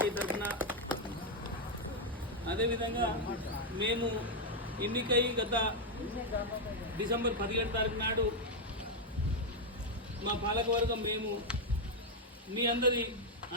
పంచాయతీ తరఫున అదేవిధంగా మేము ఎన్నికై గత డిసెంబర్ 17 తారీఖు నాడు మా పాలకవర్గం మేము మీ అందరి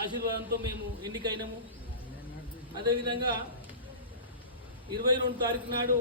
ఆశీర్వాదంతో మేము ఎన్నికైనాము. అదేవిధంగా 22 తారీఖు నాడు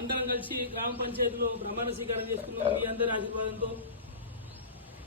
అందరం కలిసి గ్రామ పంచాయతీలో ప్రమాణ స్వీకారం చేసుకున్నాం. మీ అందరి ఆశీర్వాదంతో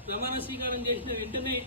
ప్రమాణ స్వీకారం చేసిన వెంటనే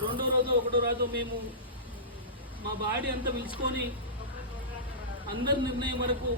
2వ రోజు 1వ రోజు మేము మా బాడీ అంతా పిలుచుకొని అందరి నిర్ణయం వరకు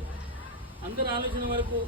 అందరి ఆలోచన వరకు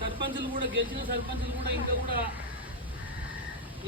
సర్పంచులు కూడా గెలిచిన సర్పంచులు కూడా ఇంకా కూడా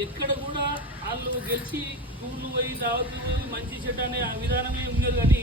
ఎక్కడ కూడా వాళ్ళు గెలిచి టూర్లు పోయి దావతులు పోయి మంచి చెడ్డ అనే ఆ విధానమే ఉండేది. కానీ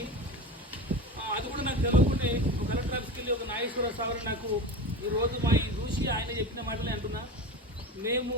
అది కూడా నాకు తెలియకుంటే కలెక్టర్ ఆఫీస్కి వెళ్ళి ఒక నాగేశ్వర సాగర్ నాకు ఈరోజు మా ఈ చూసి ఆయన చెప్పిన మాటలే అంటున్నా. మేము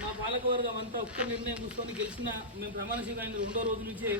మా పాలకవర్గం అంతా ఒక్క నిర్ణయం కూర్చొని గెలిచిన మేము ప్రమాణ స్వీకారం 2వ రోజు నుంచే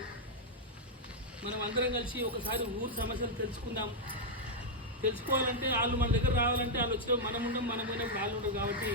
మనం అందరం కలిసి ఒకసారి ఊరు సమస్యలు తెలుసుకోవాలంటే వాళ్ళు మన దగ్గర రావాలంటే వాళ్ళు వచ్చిన మనం ఉండం, మనం పోయినప్పుడు వాళ్ళు ఉండరు. కాబట్టి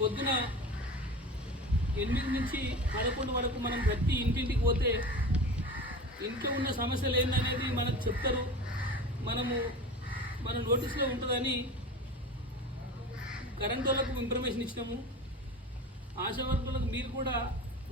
పొద్దున 8 నుంచి 11 వరకు మనం ప్రతి ఇంటింటికి పోతే ఇంట్లో ఉన్న సమస్యలు ఏందనేది మనకు చెప్తారు. మన నోటీస్లో ఉంటుందని కరెంట్ వాళ్ళకు ఇన్ఫర్మేషన్ ఇచ్చినాము. ఆశా వర్కులకు మీరు కూడా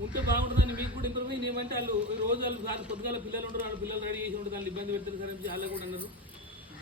ఉంటే బాగుంటుందని మీకు కూడా ఇన్ఫర్మేషన్ ఏమంటే వాళ్ళు రోజు వాళ్ళు పొద్దుగాల పిల్లలు ఉండరు, వాళ్ళు పిల్లలు రెడీ చేసి ఉంటారు, దాన్ని ఇబ్బంది పెడతారు సార్ అని చాలా కూడా అన్నారు.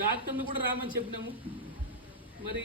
డాక్టర్ని కూడా రామని చెప్పినాము. మరి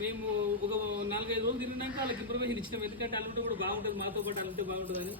మేము ఒక 4-5 రోజులు తిరిగినాక వాళ్ళకి ఇన్ఫర్మేషన్ ఇచ్చినాము. ఎందుకంటే వాళ్ళంటే కూడా బాగుంటుంది, మాతో పాటు వాళ్ళంటే బాగుంటుందని.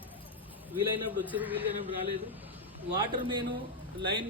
వీలైనప్పుడు వచ్చారు, వీలైనప్పుడు రాలేదు. వాటర్ మెయిన్, లైన్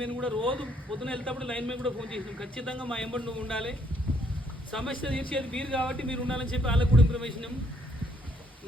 మెయిన్ కూడా రోజు పొద్దున వెళ్తేప్పుడు లైన్ మెయిన్ కూడా ఫోన్ చేసినాం. ఖచ్చితంగా మా ఎంబడి నువ్వు ఉండాలి, సమస్య తీర్చేది మీరు కాబట్టి మీరు ఉండాలని చెప్పి వాళ్ళకు కూడా ఇన్ఫర్మేషన్.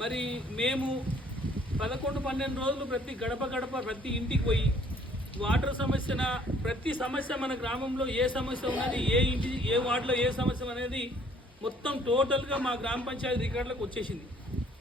మరి మేము 11-12 రోజులు ప్రతి గడప ప్రతి ఇంటికి పోయి వాటర్ సమస్యన ప్రతి సమస్య మన గ్రామంలో ఏ సమస్య ఉన్నది, ఏ వార్డులో ఏ సమస్య అనేది మొత్తం టోటల్గా మా గ్రామ పంచాయతీ రికార్డులకు వచ్చేసింది.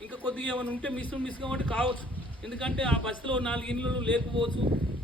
ఇంకా కొద్దిగా ఏమైనా ఉంటే మిస్ కాబట్టి కావచ్చు. ఎందుకంటే ఆ బస్సులో 4 ఇండ్లు లేకపోవచ్చు,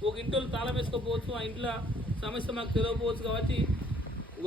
ఒక ఇంట్లో తాళం వేసుకోకపోవచ్చు, ఆ ఇంట్లో సమస్య మాకు తెలియకపోవచ్చు. కాబట్టి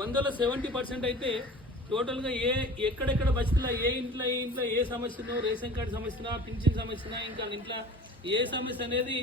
170% అయితే టోటల్గా ఎక్కడెక్కడ బస్సులో ఏ ఇంట్లో ఏ సమస్యనో, రేషన్ కార్డు సమస్యనా, పింఛన్ సమస్యనా, ఇంకా ఇంట్లో ఏ సమస్య అనేది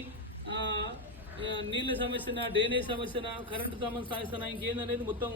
నీళ్ళ సమస్యనా, డ్రైనేజ్ సమస్యనా, కరెంటు సమస్యనా, ఇంకేందనేది మొత్తం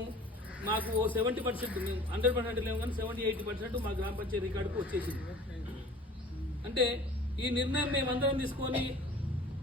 మాకు 70%, మేము 100% లేవు కానీ 70-80% మా గ్రామ పంచాయతీ రికార్డుకు వచ్చేసింది. అంటే ఈ నిర్ణయం మేమందరం తీసుకొని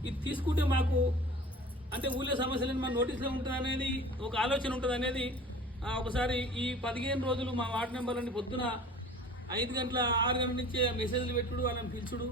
ఇది తీసుకుంటే మాకు అంటే ఊళ్ళో సమస్యలను మన నోటీస్లో ఉంటుంది అనేది ఒక ఆలోచన ఉంటుంది అనేది. ఒకసారి ఈ 15 రోజులు మా వార్డు మెంబర్లని పొద్దున 5 గంటల 6 గంటల నుంచే మెసేజ్లు పెట్టుడు, వాళ్ళని పిలుచుడు.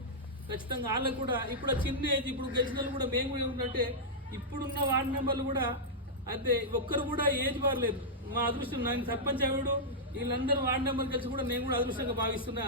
ఖచ్చితంగా వాళ్ళకు కూడా ఇప్పుడు చిన్న ఏజ్, ఇప్పుడు గెలిచిన వాళ్ళు కూడా మేము కూడా ఏమిటంటే ఇప్పుడున్న వార్డు మెంబర్లు కూడా అయితే ఒక్కరు కూడా ఏజ్ బారలేదు. మా అదృష్టం, నేను సర్పంచ్ అయ్యాడు, వీళ్ళందరూ వార్డు మెంబర్ కలిసి కూడా నేను కూడా అదృష్టంగా భావిస్తున్నా.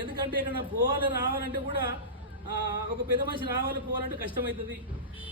ఎందుకంటే ఇక్కడ పోవాలి రావాలంటే కూడా ఒక పెద్ద మనిషి రావాలి పోవాలంటే కష్టమవుతుంది.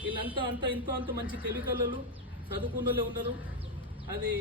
వీళ్ళంతా అంత మంచి తెలివికళ్ళు చదువుకున్న వాళ్ళే ఉన్నారు. అది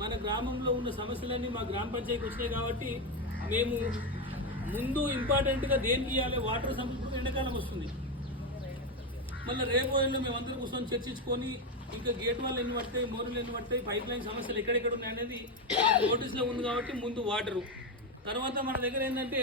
మన గ్రామంలో ఉన్న సమస్యలన్నీ మా గ్రామ పంచాయతీకి వచ్చినాయి. కాబట్టి మేము ముందు ఇంపార్టెంట్గా దేనికి ఇవ్వాలి, వాటర్ సమస్య. ఎండాకాలం వస్తుంది, మళ్ళీ రేపు మేమందరం కూర్చొని చర్చించుకొని ఇంకా గేట్ వాళ్ళు ఎన్ని పడతాయి, మోరీలు ఎన్ని పడతాయి, పైప్ లైన్ సమస్యలు ఎక్కడెక్కడ ఉన్నాయి అనేది నోటీస్లో ఉంది. కాబట్టి ముందు వాటరు, తర్వాత మన దగ్గర ఏంటంటే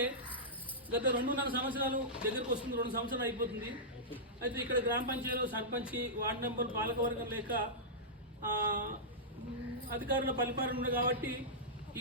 గత 2-4 సంవత్సరాలు దగ్గరకు వస్తుంది, 2 సంవత్సరాలు అయిపోతుంది. అయితే ఇక్కడ గ్రామ పంచాయతీలో సర్పంచి, వార్డు మెంబర్, పాలకవర్గం లేక అధికారుల పరిపాలన ఉంది. కాబట్టి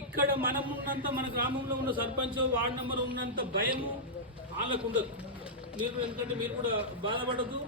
ఇక్కడ మనం ఉన్నంత, మన గ్రామంలో ఉన్న సర్పంచ్, వార్డు మెంబర్ ఉన్నంత భయము వాళ్ళకు ఉండదు. మీరు ఎందుకంటే మీరు కూడా బాధపడద్దు.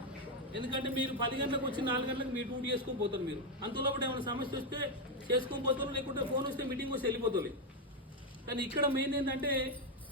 ఎందుకంటే మీరు 10 గంటలకు వచ్చి 4 గంటలకు మీ డ్యూటీ చేసుకొని పోతారు. మీరు అంతలో ఏమైనా సమస్య వస్తే చేసుకొని పోతారు, లేకుంటే ఫోన్ వస్తే మీటింగ్ వస్తే వెళ్ళిపోతారు. కానీ ఇక్కడ మెయిన్ ఏంటంటే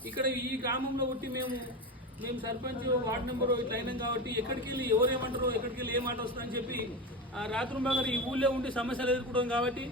ఇక్కడ ఈ గ్రామంలో ఒకటి మేము సర్పంచ్, వార్డు మెంబరు ఇట్లా అయినాం. కాబట్టి ఎక్కడికి వెళ్ళి ఎవరేమంటారో, ఎక్కడికి వెళ్ళి ఏ మాట వస్తుందని చెప్పి రాత్రి బాగా ఈ ఊళ్ళో ఉండి సమస్యలు ఎదుర్కోవడం. కాబట్టి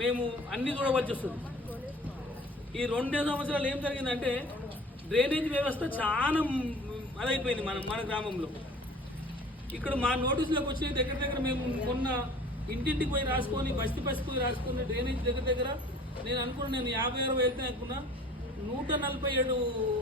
మేము అన్నీ చూడవలసి వస్తుంది. ఈ 2 సంవత్సరాలు ఏం జరిగిందంటే డ్రైనేజ్ వ్యవస్థ చాలా అదైపోయింది మన గ్రామంలో. ఇక్కడ మా నోటీసులోకి వచ్చి దగ్గర మేము మొన్న ఇంటింటికి పోయి రాసుకొని, బస్తి పోయి రాసుకొని డ్రైనేజ్ దగ్గర నేను 50-60 వెళ్తే అనుకున్నా 147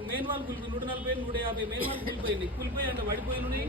మెయిన్ వాళ్ళు కూలిపోయి, 140-150 మెయిన్ వాళ్ళు కూలిపోయి అంటే పడిపోయినాయి.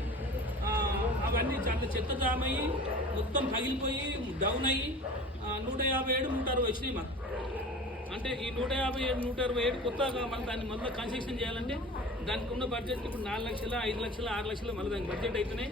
అవన్నీ చాలా చెత్త జామ్ అయ్యి మొత్తం పగిలిపోయి డౌన్ అయ్యి 157-160 వచ్చినాయి మాకు. అంటే ఈ 157, 167 కొత్తగా మళ్ళీ దాన్ని మొదలు కన్స్ట్రక్షన్ చేయాలంటే దానికి ఉన్న బడ్జెట్ ఇప్పుడు 4 లక్షలు, 5 లక్షలు, 6 లక్షలు మళ్ళీ దానికి బడ్జెట్ అయితేనే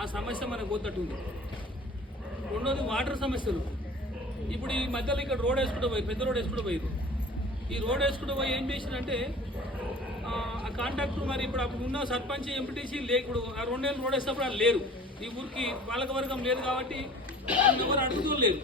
ఆ సమస్య మనకు పోతట్టుంది. రెండోది వాటర్ సమస్యలు. ఇప్పుడు ఈ మధ్యలో ఇక్కడ రోడ్ వేసుకుంటూ పోయి, పెద్ద రోడ్ వేసుకుంటూ పోయారు. ఈ రోడ్ వేసుకుంటూ పోయి ఏం చేసినంటే ఆ కాంట్రాక్టర్ మరి ఇప్పుడు అప్పుడు ఉన్న సర్పంచ్ ఎంపీటీసీ ఇప్పుడు ఆ 2 ఏళ్ళు రోడ్ వేసినప్పుడు వాళ్ళు లేరు, ఈ ఊరికి పాలకవర్గం లేదు కాబట్టి ఎవరు అడుగుతూ లేరు.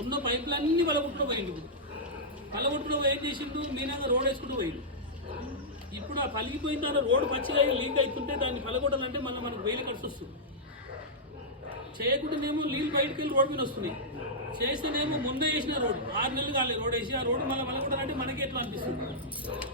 ఉన్న పైపులన్నీ పలగొట్టుకుంటూ పోయిండు. ఇప్పుడు పలగొట్టుకుంటూ ఏం చేసిండు, మీనంగా రోడ్ వేసుకుంటూ పోయిండు. ఇప్పుడు ఆ పలిగిపోయిన తర్వాత రోడ్డు పచ్చిగా లీక్ అవుతుంటే దాన్ని పలగొట్టాలంటే మళ్ళీ మనకు 1000 ఖర్చు వస్తుంది. చేయకుండానేమో నీళ్ళు బయటకు వెళ్ళి రోడ్డు మీద వస్తున్నాయి, చేస్తేనేమో ముందే వేసిన రోడ్డు 6 నెలలు కాలేదు రోడ్ వేసి, ఆ రోడ్డు మళ్ళీ పలగొట్టాలంటే మనకి ఎట్లా అనిపిస్తుంది.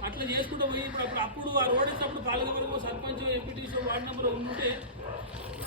అట్లా చేసుకుంటూ పోయి అప్పుడు ఆ రోడ్ వేసినప్పుడు పాలకవర్గం సర్పంచ్ ఎంపీటీసీ వార్డు నెంబర్ ఉంటే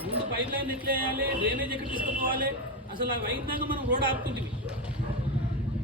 ముందు పైప్ లైన్ ఎట్లా వేయాలి, డ్రైనేజ్ ఎక్కడ తీసుకుపోవాలి, అసలు అవి అయినాక మనం రోడ్ ఆపుతుంటుంది.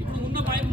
ఇప్పుడు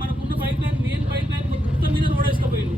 మనకున్న pipe line main pipe line మొత్తం మీద రోడ్ వేసుకుపోయింది.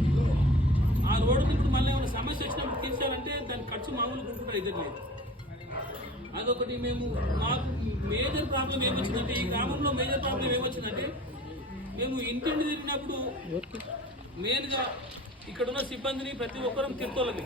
ఆ రోడ్డు ఇప్పుడు మళ్ళీ ఏమైనా సమస్య వచ్చినప్పుడు తీర్చాలంటే దాని ఖర్చు మామూలుగా ఉంటుంటారు, ఎదురులేదు. అదొకటి. మాకు మేజర్ ప్రాబ్లం ఏమొచ్చిందంటే, ఈ గ్రామంలో మేజర్ ప్రాబ్లం ఏమొచ్చిందంటే, మేము ఇంటింటి తిరిగినప్పుడు మెయిన్గా ఇక్కడున్న సిబ్బందిని ప్రతి ఒక్కరం తిరుతోళ్ళకి,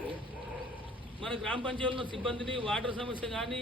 మన గ్రామ పంచాయతీలో సిబ్బందిని వాటర్ సమస్య కానీ,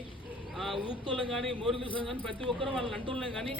ఊక్తోళ్ళం కానీ, మోరుగుసం కానీ ప్రతి ఒక్కరు వాళ్ళని అంటున్నాం. కానీ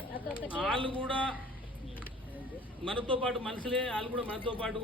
వాళ్ళు కూడా మనతో పాటు మనుషులే, వాళ్ళు కూడా మనతో పాటు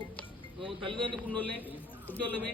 తల్లిదండ్రులు పుట్టినోళ్ళమే.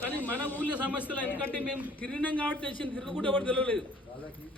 కానీ మన ఊళ్ళో సమస్యలు ఎందుకంటే మేము తిరిగినాం కాబట్టి తెలిసింది, తిరగకుండా ఎవరు తెలియలేదు.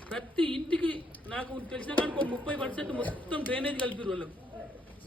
ప్రతి ఇంటికి నాకు తెలిసిన కానీ 30% మొత్తం డ్రైనేజ్ కలిపిరు, వాళ్ళకు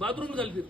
బాత్రూమ్ కలిపిరు.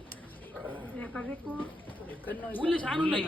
ఊళ్ళో చాలా ఉన్నాయి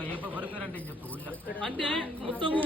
అంటే మొత్తము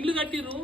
ఇల్లు కట్టిరు,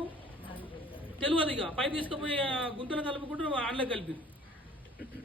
తెలియదు ఇక పైపు తీసుకుపోయి గుంతలు కలుపుకుంటే వాళ్ళకి కలిపిరు.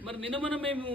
మరి నిన్న మనం మేము